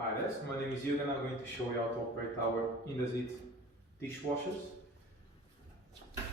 Hi guys, my name is Jürgen. I'm going to show you how to operate our Indesit dishwashers.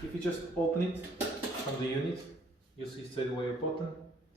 If you just open it from the unit, you'll see straight away a button.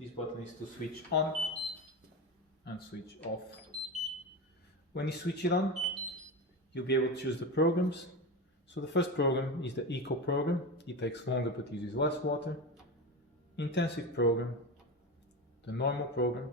This button is to switch on and switch off. When you switch it on, you'll be able to choose the programs. So the first program is the Eco program. It takes longer but uses less water. Intensive program, the normal program,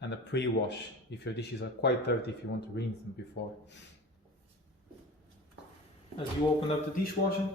and a pre-wash if your dishes are quite dirty, if you want to rinse them before. As you open up the dishwasher,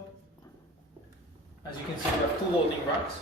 as you can see, we have two loading racks.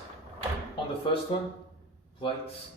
On the first one, plates,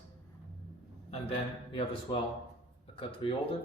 and then we have as well a cutlery holder.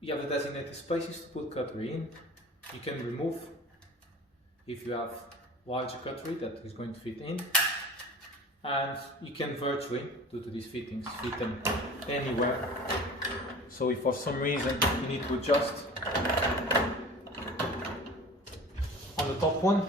You have the designated spaces to put cutlery in. You can remove if you have larger cutlery that is going to fit in, and you can virtually, due to these fittings, fit them anywhere. So if for some reason you need to adjust, on the top one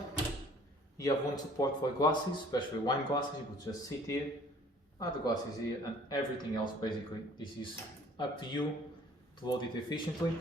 you have one support for glasses, especially wine glasses. You would just sit here, other glasses here, and everything else basically. This is up to you to load it efficiently.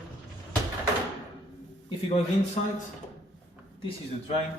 If you're going inside, this is the drain.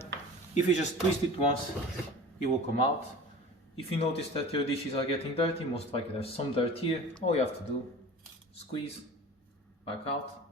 If you just twist it once, it will come out. If you notice that your dishes are getting dirty, most likely there's some dirt here, all you have to do, squeeze back out,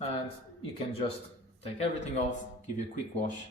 and you can just take everything off, give you a quick wash,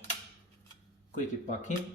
click it back in,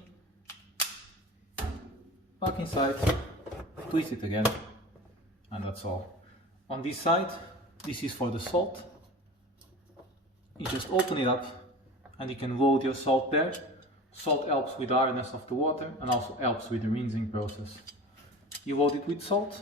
back inside, twist it again, and that's all. On this side, this is for the salt. You just open it up and you can load your salt there. Salt helps with the hardness of the water and also helps with the rinsing process. You load it with salt,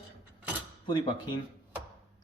put it back in,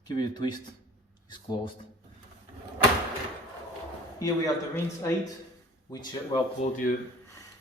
give it a twist, it's closed. Here we have the rinse aid, which will help load you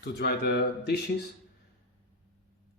to dry the dishes.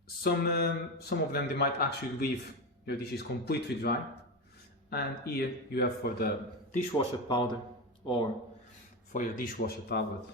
Some of them, they might actually leave your dishes completely dry. And here you have for the dishwasher powder or for your dishwasher tablet.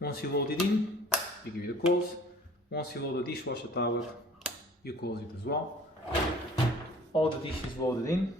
Once you load it in, you give it a close. Once you load the dishwasher tablet, you close it as well. All the dishes loaded in.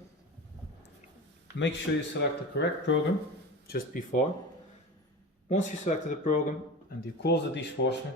Make sure you select the correct program just before. Once you selected the program and you close the dishwasher,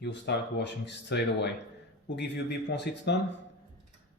you'll start washing straight away. We'll give you a beep once it's done,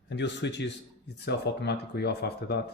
and you'll switch itself automatically off after that.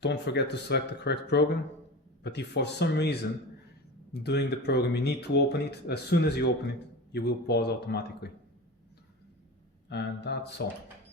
Don't forget to select the correct program, but if for some reason during the program you need to open it, as soon as you open it, you will pause automatically. And that's all.